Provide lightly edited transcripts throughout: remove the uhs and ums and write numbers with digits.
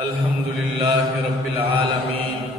الحمد لله رب العالمين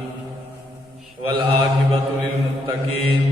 والعاقبة للمتقين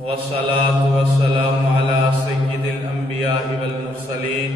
والصلاة والسلام على سيد الأنبياء والمرسلين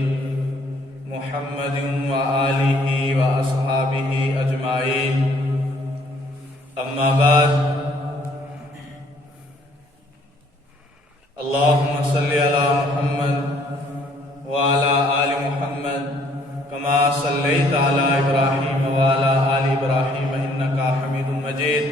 محمد وآله وأصحابه أجمعين. أما بعد، اللهم صل على محمد وعلى آل محمد كما صليت على إبراهيم وعلى آل إبراهيم إنك حميد مجيد.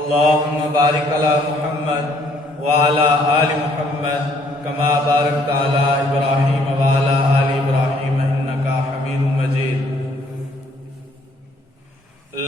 اللهم بارك على محمد وعلى آل محمد كما باركت على إبراهيم وعلى آل إبراهيم إنك حميد مجيد.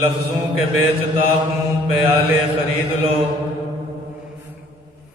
لفظوں کے بیچتا ہوں پیالے خرید لو،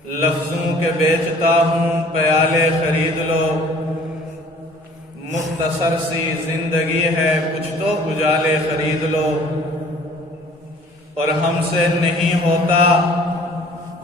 لفظوں کے بیچتا ہوں پیالے خرید لو، مختصر سی زندگی ہے کچھ تو اجالے خرید لو. اور ہم سے نہیں ہوتا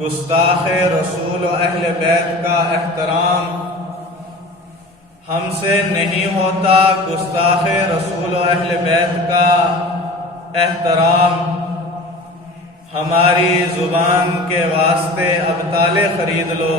گستاخ رسول و اہل بیت کا احترام، ہم سے نہیں ہوتا گستاخ رسول و اہل بیت کا احترام. ہماری زبان کے واسطے اب تالے خرید لو.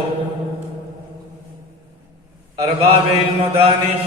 ارباب علم و دانش،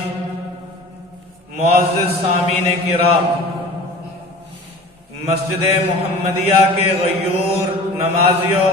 معزز سامعین کرام، مسجد محمدیہ کے غیور نمازیوں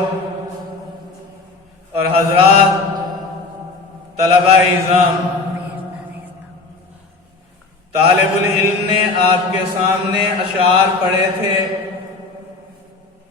اور حضرات طلبہ اعظام، طالب العلم نے آپ کے سامنے اشعار پڑھے تھے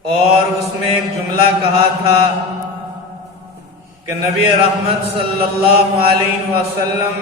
اور اس میں ایک جملہ کہا تھا کہ نبی رحمت صلی اللہ علیہ وسلم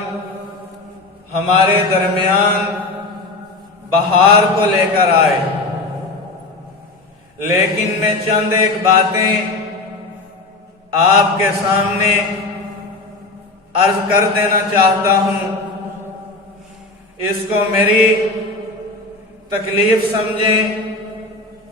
ہمارے درمیان بہار کو لے کر آئے، لیکن میں چند ایک باتیں آپ کے سامنے عرض کر دینا چاہتا ہوں. اس کو میری تکلیف سمجھیں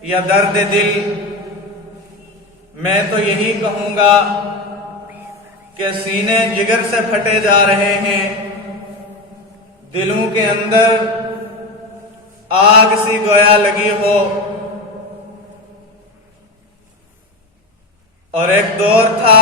یا درد دل. میں تو یہی کہوں گا کہ سینے جگر سے پھٹے جا رہے ہیں، دلوں کے اندر آگ سی گویا لگی ہو. اور ایک دور تھا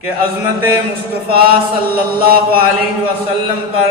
کہ عظمت مصطفیٰ صلی اللہ علیہ وسلم پر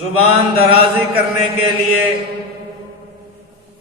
زبان درازی کرنے کے لیے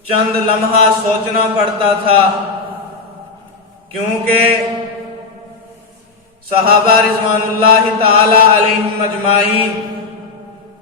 چند لمحہ سوچنا پڑتا تھا، کیونکہ صحابہ رضوان اللہ تعالی علیہم اجمعین،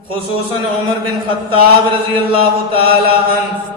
خصوصاً عمر بن خطاب رضی اللہ تعالی عنہ،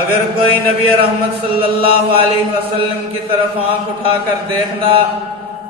اگر کوئی نبی رحمت صلی اللہ علیہ وسلم کی طرف آنکھ اٹھا کر دیکھنا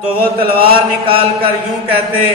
تو وہ تلوار نکال کر یوں کہتے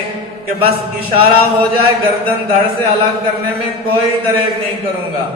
کہ بس اشارہ ہو جائے، گردن دھڑ سے الگ کرنے میں کوئی دریغ نہیں کروں گا.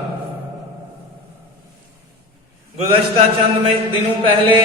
گزشتہ چند دنوں پہلے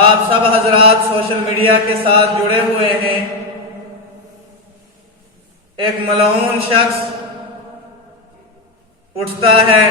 آپ سب حضرات سوشل میڈیا کے ساتھ جڑے ہوئے ہیں. ایک ملعون شخص اٹھتا ہے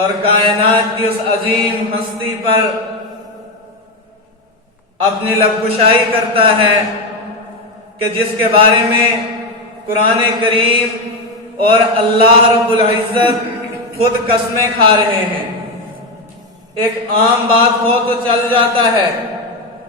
اور کائنات کی اس عظیم ہستی پر اپنی لب کشائی کرتا ہے کہ جس کے بارے میں قرآن کریم اور اللہ رب العزت خود قسمیں کھا رہے ہیں. ایک عام بات ہو تو چل جاتا ہے،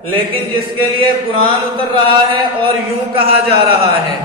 لیکن جس کے لیے قرآن اتر رہا ہے اور یوں کہا جا رہا ہے،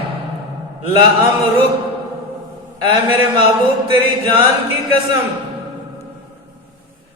لَأَمْرُكَ، اے میرے محبوب تیری جان کی قسم،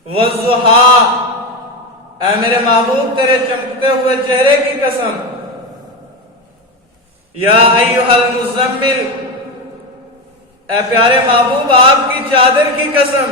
وَالضُّحَىٰ، اے میرے محبوب تیرے چمکتے ہوئے چہرے کی قسم، یا ایھا المزمل، اے پیارے محبوب آپ کی چادر کی قسم،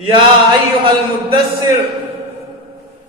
یا ایھا المدثر،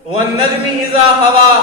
والنجم اذا ھویٰ.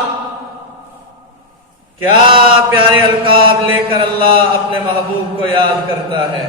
کیا پیارے القاب لے کر اللہ اپنے محبوب کو یاد کرتا ہے.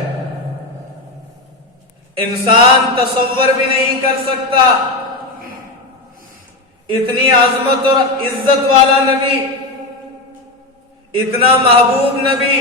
انسان تصور بھی نہیں کر سکتا اتنی عظمت اور عزت والا نبی، اتنا محبوب نبی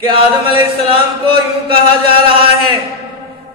کہ آدم علیہ السلام کو یوں کہا جا رہا ہے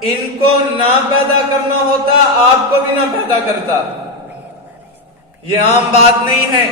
ان کو نہ پیدا کرنا ہوتا آپ کو بھی نہ پیدا کرتا. یہ عام بات نہیں ہے.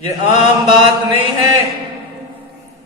یہ عام بات نہیں ہے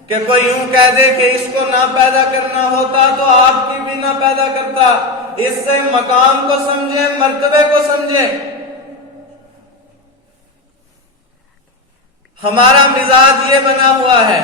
کہ کوئی یوں کہہ دے کہ اس کو نہ پیدا کرنا ہوتا تو آپ کی بھی نہ پیدا کرتا۔ اس سے مقام کو سمجھیں، مرتبے کو سمجھیں۔ ہمارا مزاج یہ بنا ہوا ہے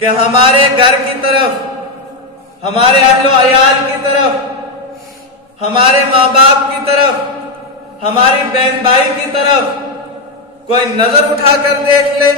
کہ ہمارے گھر کی طرف، ہمارے اہل و عیال کی طرف، ہمارے ماں باپ کی طرف، ہماری بہن بھائی کی طرف کوئی نظر اٹھا کر دیکھ لے،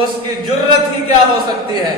اس کی جرت ہی کیا ہو سکتی ہے؟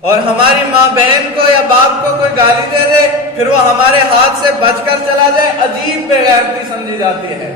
اور ہماری ماں بہن کو یا باپ کو کوئی گالی دے دے، پھر وہ ہمارے ہاتھ سے بچ کر چلا جائے، عجیب بے غیرتی سمجھی جاتی ہے،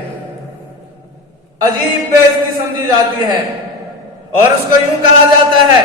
عجیب بے عزتی سمجھی جاتی ہے۔ اور اس کو یوں کہا جاتا ہے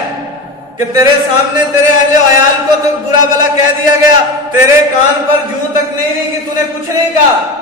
کہ تیرے سامنے تیرے اہل و عیال کو تو برا بھلا کہہ دیا گیا، تیرے کان پر جوں تک نہیں رہی کہ تو نے کچھ نہیں کہا،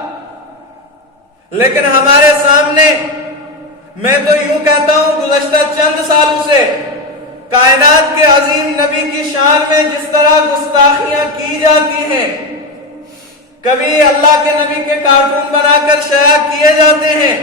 لیکن ہمارے سامنے، میں تو یوں کہتا ہوں گزشتہ چند سالوں سے کائنات کے عظیم نبی کی شان میں جس طرح گستاخیاں کی جاتی ہیں، کبھی اللہ کے نبی کے کارٹون بنا کر شائع کیے جاتے ہیں،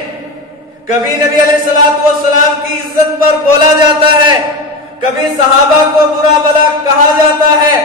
کبھی نبی علیہ السلام کی عزت پر بولا جاتا ہے، کبھی صحابہ کو برا بھلا کہا جاتا ہے۔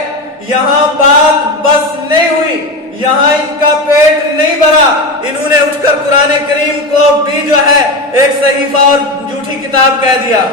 یہاں بات بس نہیں ہوئی، یہاں ان کا پیٹ نہیں بھرا، انہوں نے اٹھ کر قرآن کریم کو بھی جو ہے ایک صحیفہ اور جھوٹی کتاب کہہ دیا،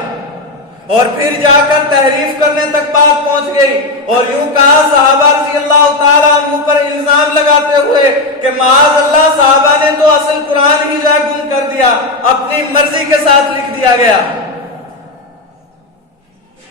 اور پھر جا کر تحریف کرنے تک بات پہنچ گئی، اور یوں کہا صحابہ رضی اللہ تعالیٰ عنہ پر الزام لگاتے ہوئے کہ معاذ اللہ صحابہ نے تو اصل قرآن ہی جو ہے گم کر دیا، اپنی مرضی کے ساتھ لکھ دیا گیا۔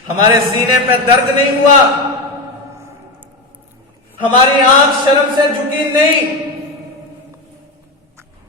ہمارے سینے پہ درد نہیں ہوا، ہماری آنکھ شرم سے جھکی نہیں،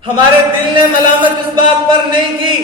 ہمارے دل نے ملامت اس بات پر نہیں کی،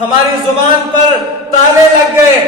ہماری زبان پر تالے لگ گئے،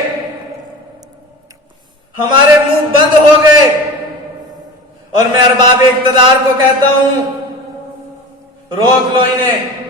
ہمارے منہ بند ہو گئے۔ اور میں ارباب اقتدار کو کہتا ہوں، روک لو انہیں۔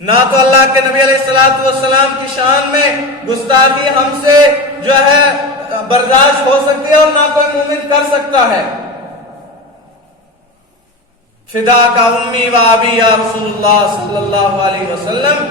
نہ تو اللہ کے نبی علیہ السلام کی شان میں گستاخی ہم سے جو ہے برداشت ہو سکتی ہے، اور نہ کوئی مومن کر سکتا ہے۔ فدا کا امی و ابی یا رسول اللہ صلی اللہ علیہ وسلم۔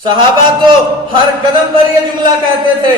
صحابہ تو ہر قدم پر یہ جملہ کہتے تھے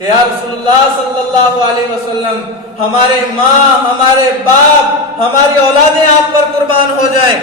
کہ یا رسول اللہ صلی اللہ علیہ وسلم، ہمارے ماں، ہمارے باپ، ہماری اولادیں آپ پر قربان ہو جائیں۔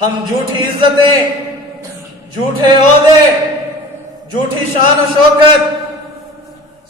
ہم جھوٹی عزتیں، جھوٹے عہدے، جھوٹی شان و شوکت،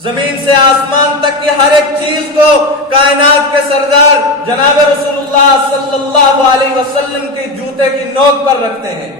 زمین سے آسمان تک کی ہر ایک چیز کو کائنات کے سردار جناب رسول اللہ صلی اللہ علیہ وسلم کی جوتے کی نوک پر رکھتے ہیں۔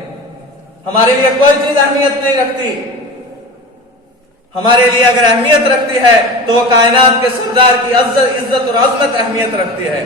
ہمارے لیے کوئی چیز اہمیت نہیں رکھتی۔ ہمارے لیے اگر اہمیت رکھتی ہے تو وہ کائنات کے سردار کی عزت اور عظمت اہمیت رکھتی ہے۔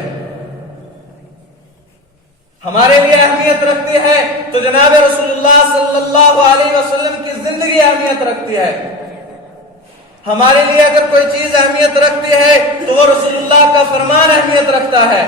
ہمارے لیے اہمیت رکھتی ہے تو جناب رسول اللہ صلی اللہ علیہ وسلم کی زندگی اہمیت رکھتی ہے۔ ہمارے لیے اگر کوئی چیز اہمیت رکھتی ہے تو وہ رسول اللہ کا فرمان اہمیت رکھتا ہے۔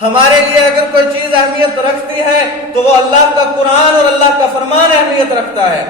ہمارے لیے اگر کوئی چیز اہمیت رکھتی ہے تو وہ اللہ کا قرآن اور اللہ کا فرمان اہمیت رکھتا ہے۔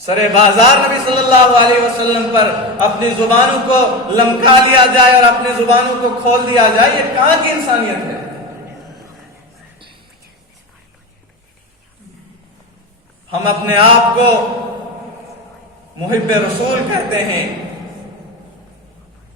سرے بازار نبی صلی اللہ علیہ وسلم پر اپنی زبانوں کو لمکا لیا جائے اور اپنی زبانوں کو کھول دیا جائے، یہ کہاں کی انسانیت ہے؟ ہم اپنے آپ کو محب رسول کہتے ہیں،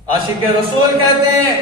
عاشق رسول کہتے ہیں،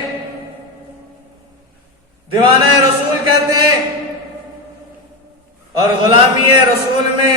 دیوانہ رسول کہتے ہیں، اور غلامی رسول میں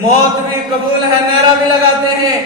موت بھی قبول ہے، نعرہ بھی لگاتے ہیں۔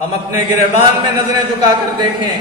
ہم اپنے گریبان میں نظریں جھکا کر دیکھیں،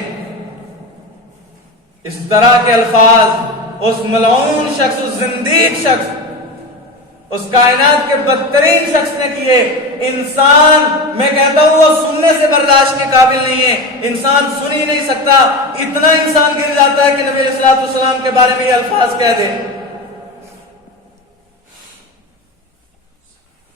اس طرح کے الفاظ اس ملعون شخص، اس زندیق شخص، اس کائنات کے بدترین شخص نے کیے۔ انسان، میں کہتا ہوں، وہ سننے سے برداشت کے قابل نہیں ہے، انسان سن ہی نہیں سکتا، اتنا انسان گر جاتا ہے کہ نبی علیہ السلام کے بارے میں یہ الفاظ کہہ دے۔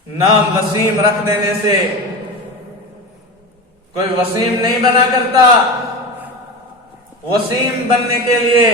نام وسیم رکھ دینے سے کوئی وسیم نہیں بنا کرتا۔ وسیم بننے کے لیے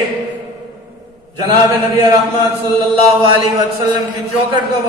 جناب نبی رحمت صلی اللہ علیہ وسلم کی چوکھٹ کو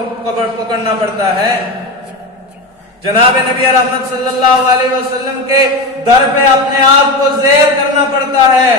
پکڑنا پڑتا ہے۔ جناب نبی رحمت صلی اللہ علیہ وسلم کے در پہ اپنے آپ کو زیر کرنا پڑتا ہے۔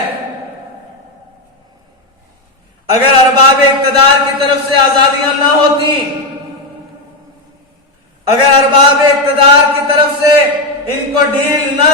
اگر ارباب اقتدار کی طرف سے آزادیاں نہ ہوتی، اگر ارباب اقتدار کی طرف سے ان کو ڈھیل نہ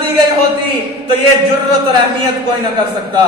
دی گئی ہوتی تو یہ جرت اور اہمیت کوئی نہ کر سکتا۔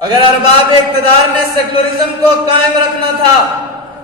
اگر ارباب اقتدار نے سیکولرزم کو قائم رکھنا تھا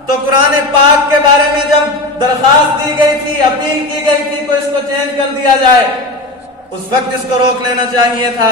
تو قرآن پاک کے بارے میں جب درخواست دی گئی تھی، اپیل کی گئی تھی کہ اس کو چینج کر دیا جائے، اس وقت اس کو روک لینا چاہیے تھا۔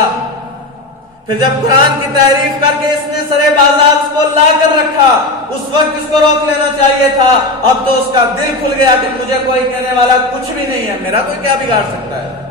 پھر جب قرآن کی تعریف کر کے اس نے سرے بازار اس کو لا کر رکھا، اس وقت اس کو روک لینا چاہیے تھا۔ اب تو اس کا دل کھل گیا کہ مجھے کوئی کہنے والا کچھ بھی نہیں ہے، میرا کوئی کیا بگاڑ سکتا ہے۔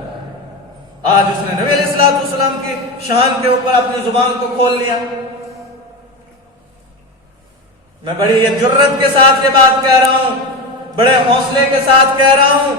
آج اس نے نبی علیہ السلام کی شان کے اوپر اپنی زبان کو کھول لیا۔ میں بڑی یہ جرت کے ساتھ یہ بات کہہ رہا ہوں، بڑے حوصلے کے ساتھ کہہ رہا ہوں،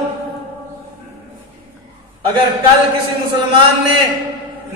اگر کل کسی مسلمان نے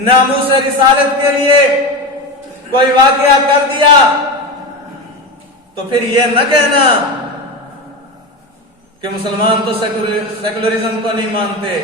ناموس رسالت کے لیے کوئی واقعہ کر دیا تو پھر یہ نہ کہنا کہ مسلمان تو سیکولرزم کو نہیں مانتے۔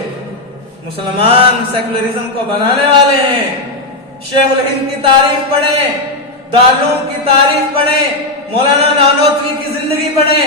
مسلمان سیکولرزم کو بنانے والے ہیں۔ شیخ الہند کی تاریخ پڑھیں، دارالعلوم کی تاریخ پڑھیں، مولانا نانوتوی کی زندگی پڑھیں۔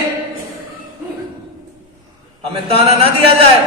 ہمیں تانا نہ دیا جائے۔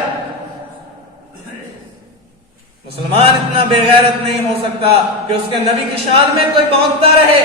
مسلمان اتنا بے غیرت نہیں ہو سکتا کہ اس کے نبی کی شان میں کوئی پہنچتا رہے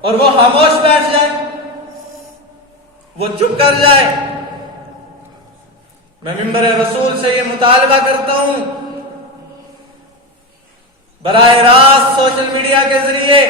اور وہ خاموش بیٹھ جائے، وہ چپ کر جائے۔ میں منبر رسول سے یہ مطالبہ کرتا ہوں، براہ راست سوشل میڈیا کے ذریعے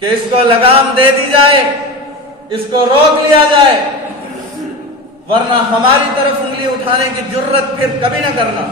کہ اس کو لگام دے دی جائے، اس کو روک لیا جائے، ورنہ ہماری طرف انگلی اٹھانے کی جرت پھر کبھی نہ کرنا۔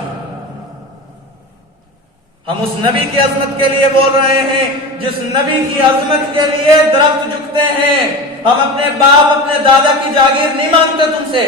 ہم اس نبی کی عظمت کے لیے بول رہے ہیں جس نبی کی عظمت کے لیے درخت جھکتے ہیں۔ ہم اپنے باپ اپنے دادا کی جاگیر نہیں مانگتے تم سے،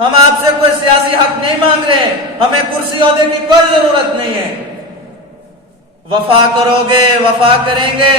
ہم آپ سے کوئی سیاسی حق نہیں مانگ رہے، ہمیں کرسی عہدے کی کوئی ضرورت نہیں ہے۔ وفا کرو گے وفا کریں گے،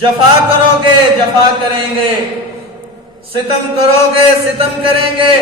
جفا کرو گے جفا کریں گے، ستم کرو گے ستم کریں گے،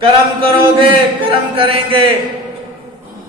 کرم کرو گے کرم کریں گے۔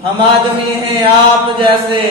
ہم آدمی ہیں آپ جیسے،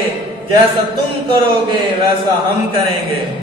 جیسا تم کرو گے ویسا ہم کریں گے۔